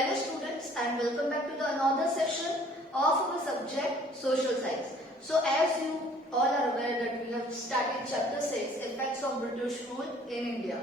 Hello students and welcome back to the another session of our subject social science. So as you all are aware that we have started chapter 6 effects of British rule in India.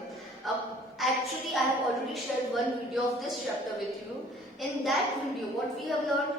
Actually I have already shared one video of this chapter with you. In that video what we have learned,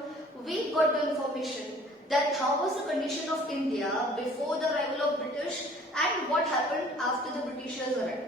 we got the information that how was the condition of India before the arrival of British and what happened after the Britishers arrived.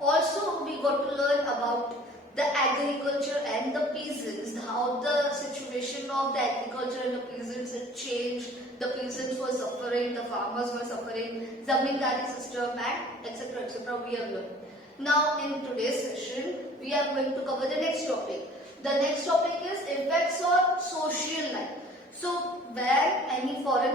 Also we got to learn about the agriculture and the peasants, how the situation of the agriculture and the peasants had changed. The peasants were suffering, the farmers were suffering, zamindari system and etc. we have learned. Now in today's session, we are going to cover the next topic. The next topic is effects on social life. So when any foreign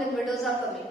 invaders are coming,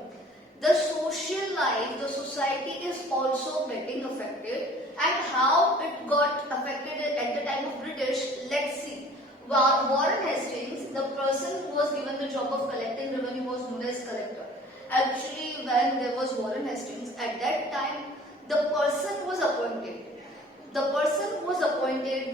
the social life, the society is also getting affected. And how it got affected at the time of British, let's see. Warren Hastings, the person who was given the job of collecting revenue, was known as collector. Actually, when there was Warren Hastings, at that time, the person who was appointed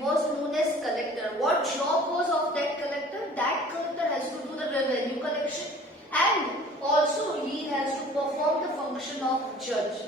was known as collector. What job was of that collector? That collector has to do the revenue collection and also he has to perform the function of judge.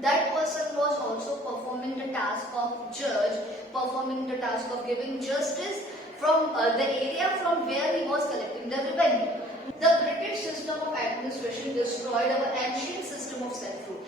That person was also performing the task of judge, performing the task of giving justice from the area from where he was collecting the revenue. The British system of administration destroyed our ancient system of self-rule.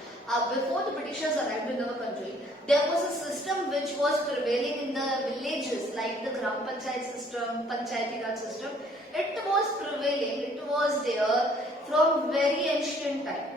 Before the Britishers arrived in our country, there was a system which was prevailing in the villages like the Gram Panchayat system, Panchayati Raj system. It was prevailing, it was there from very ancient time.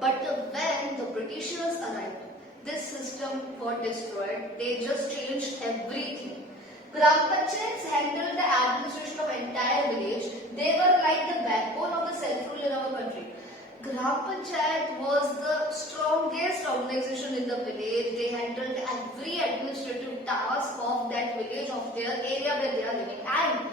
But when the Britishers arrived, this system got destroyed. They just changed everything. Gram Panchayats handled the administration of entire village. They were like the backbone of the self-rule in our country. Gram Panchayat was the strongest organization in the village. They handled every administrative task of that village, of their area where they are living. And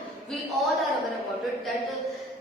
we all are aware about it that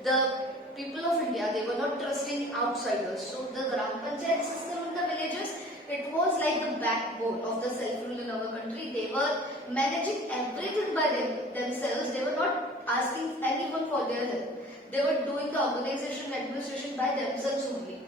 the people of India, they were not trusting outsiders. So the Gram Panchayat system in the villages, it was like the backbone of the self-rule in our country. They were managing everything by themselves. They were not asking anyone for their help. They were doing the organization and administration by themselves only.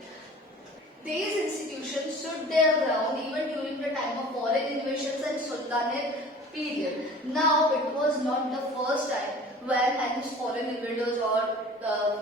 These institutions stood their ground even during the time of foreign invasions and Sultanate period. Now it was not the first time when any foreign invaders or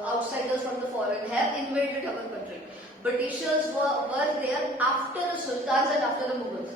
outsiders from the foreign have invaded our country. Britishers were there after the Sultans and after the Mughals.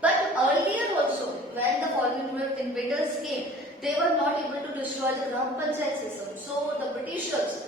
But earlier also, when the foreign invaders came, they were not able to destroy the Gram Panchayat system. So the Britishers,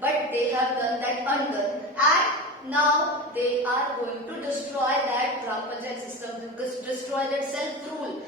but they have done that undone, and now they are going to destroy that Gram Panchayat system, destroy that self-rule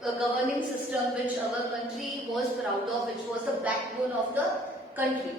governing system which our country was proud of, which was the backbone of the country.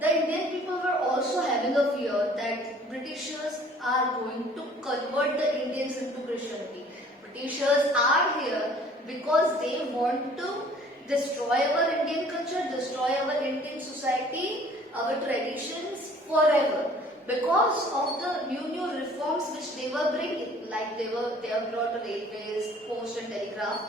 The Indian people were also having a fear that Britishers are going to convert the Indians into Christianity. Britishers are here because they want to destroy our Indian culture, destroy our Indian society, our traditions forever. Because of the new reforms which they were bringing, like they have brought railways, post and telegraph,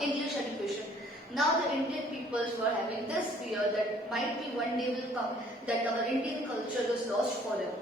English education. Now the Indian peoples were having this fear that might be one day will come that our Indian culture is lost forever.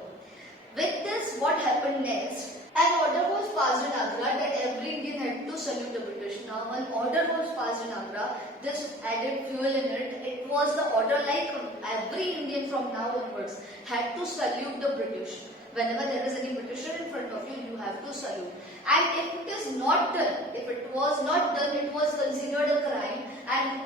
With this, what happened next? An order was passed in Agra that every Indian had to salute the British. Now when order was passed in Agra, this added fuel in it. It was the order like every Indian from now onwards had to salute the British. Whenever there is any Britisher in front of you, you have to salute. And if it is not done, if it was not done, it was considered a crime and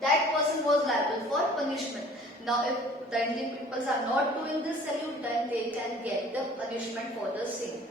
that person was liable for punishment. Now if the Indian peoples are not doing this salute, then they can get the punishment for the same.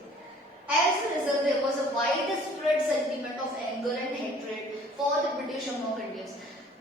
As a result, there was a widespread sentiment of anger and hatred for the British among Indians.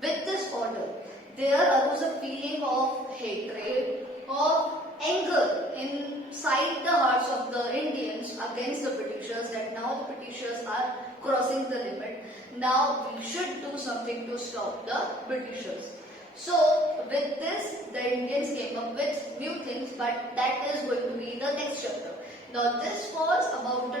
With this order, there arose a feeling of hatred, of anger inside the hearts of the Indians against the Britishers, that now the Britishers are crossing the limit. Now we should do something to stop the Britishers. So with this, the Indians came up with new things, but that is going to be the next chapter. Now this was about the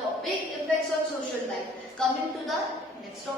topic effects on social life. Coming to the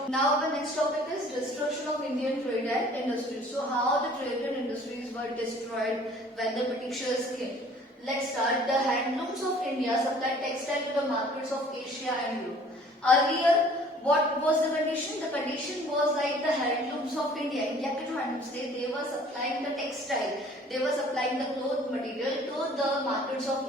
Now our next topic is destruction of Indian trade and industry. So how the trade and industries were destroyed when the Britishers came. Let's start. The handlooms of India supplied textile to the markets of Asia and Europe. Earlier, what was the condition? The condition was like the handlooms of India. India के जो handlooms थे, they were supplying the textile, they were supplying the cloth material to the markets of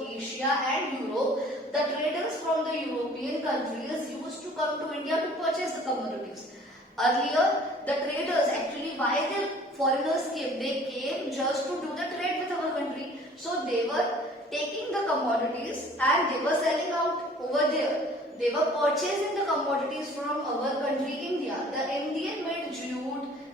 Asia and Europe. The traders from the European countries used to come to India to purchase the commodities. Earlier, the traders actually, why the foreigners came? They came just to do the trade with our country. So they were taking the commodities and they were selling out over there. They were purchasing the commodities from our country, India. The Indian made jute,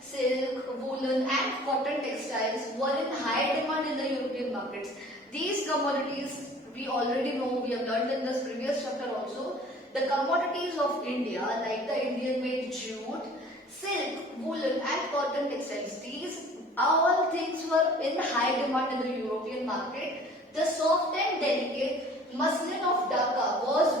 silk, woolen and cotton textiles were in high demand in the European markets. These commodities we already know, we have learned in this previous chapter also. The commodities of India, like the Indian made jute, silk, woolen and cotton textiles, these all things were in high demand in the European market. The soft and delicate muslin of Dhaka was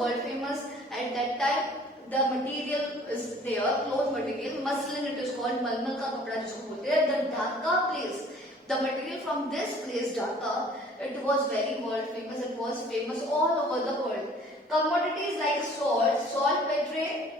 world famous at that time. The material is there, cloth material, muslin it is called, malmal ka kapda jisko bolte hain. The Dhaka place, the material from this place Dhaka, it was very world famous, it was famous all over the world. Commodities like salt, saltpetre,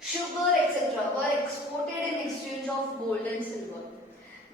sugar etc. were exported in exchange of gold and silver.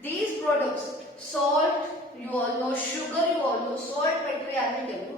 These products, salt you all know, sugar you all know, saltpetre I will tell you.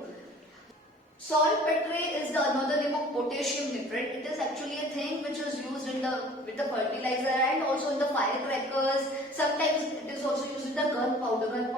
Saltpetre is the another name of potassium nitrate. It is actually a thing which is used in with the fertilizer and also in the firecrackers. Sometimes it is also used in the gunpowder.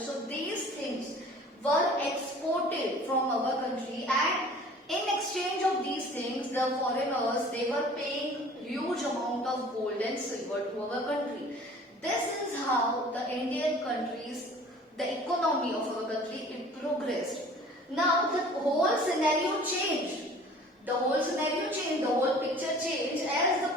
So these things were exported from our country, and in exchange of these things, the foreigners, they were paying huge amount of gold and silver to our country. This is how the Indian countries, the economy of our country, it progressed. Now the whole scenario changed. The whole scenario changed, the whole picture changed as the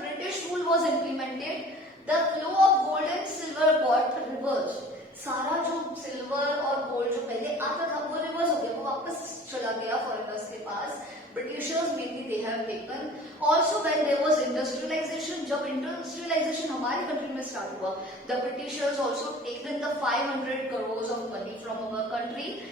British rule was implemented. The flow of gold and silver got reversed. सारा जो silver और gold जो पहले आता था वो reverse हो गया, वो वापस चला गया फॉरेनर्स के पास. Britishers mainly they have taken. Also when there was industrialization, जब industrialization हमारी country में start हुआ, the Britishers also taken the 500 crores of money from our country.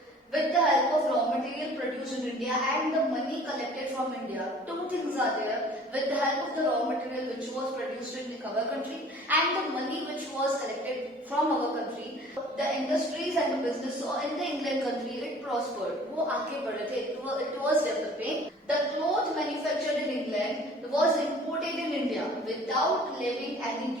With the help of raw material produced in India and the money collected from India, two things are there. With the help of the raw material which was produced in our country and the money which was collected from our country, the industries and the business in the England country, it prospered. वो आगे बढ़े थे, it was developing. The cloth manufactured in England was imported in India without levying any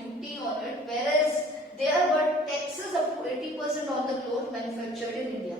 duty on it, whereas there were taxes up to 80% on the cloth manufactured in India.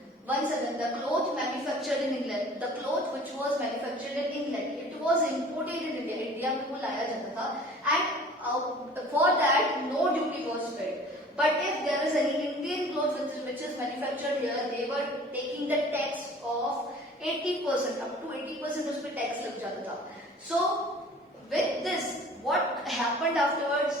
Once again, the cloth manufactured in England, the cloth which was manufactured in England, it was imported in India. India में वो लाया जाता था, and for that no duty was paid. But if there is any Indian cloth which is manufactured here, they were taking the tax of 80%, up to 80% उस पे tax लग जाता था. So with this, what happened afterwards?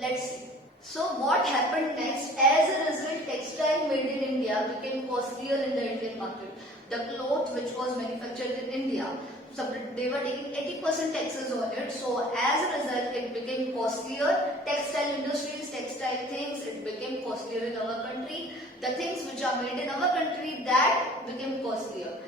Let's see. So what happened next? As a result, textile made in India became costlier in the Indian market. The cloth which was manufactured in India, so they were taking 80% taxes on it. So as a result, it became costlier. Textile industries, textile things, it became costlier in our country. The things which are made in our country, that became costlier.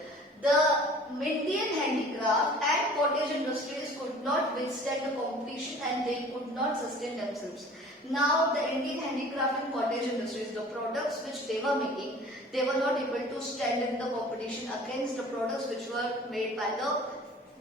The Indian handicraft and cottage industries could not withstand the competition and they could not sustain themselves. Now the Indian handicraft and cottage industries, the products which they were making, they were not able to stand in the competition against the products which were made by the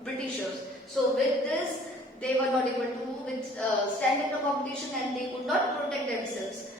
Britishers. So with this, they were not able to stand in the competition and they could not protect themselves.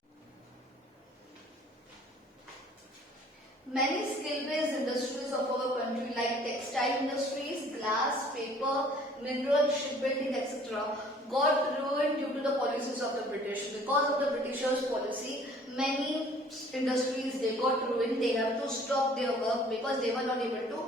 Many skill-based industries of our country like textile industries, glass, paper, mineral, shipbuilding, etc. got ruined due to the policies of the British. Because of the Britishers' policy, many industries they got ruined. They have to stop their work because they were not able to,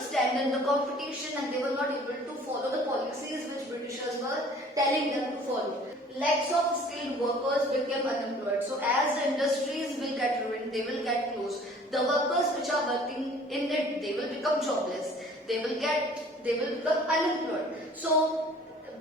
stand in the competition and they were not able to follow the policies which Britishers were telling them to follow. Lacks of skilled workers became unemployed. So as the industries will get ruined, they will get closed. The workers which are working in it, they will become jobless. They will become unemployed. So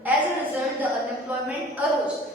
As a result, the unemployment arose.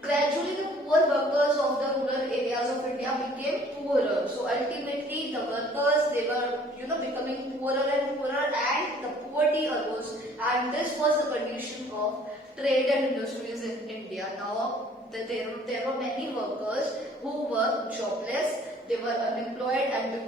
Gradually, the poor workers of the rural areas of India became poorer. So ultimately, the workers, they were, becoming poorer and poorer, and the poverty arose. And this was the condition of trade and industries in India. Now, there were many workers who were jobless. They were unemployed, and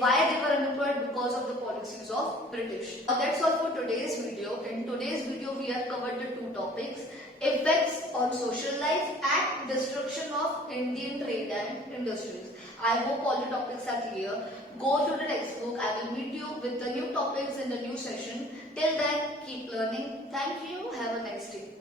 why they were unemployed? Because of the policies of British. Now that's all for today's video. In today's video, we have covered the two topics: effects on social life and destruction of Indian trade and industries. I hope all the topics are clear. Go through the textbook. I will meet you with the new topics in the new session. Till then, keep learning. Thank you. Have a nice day.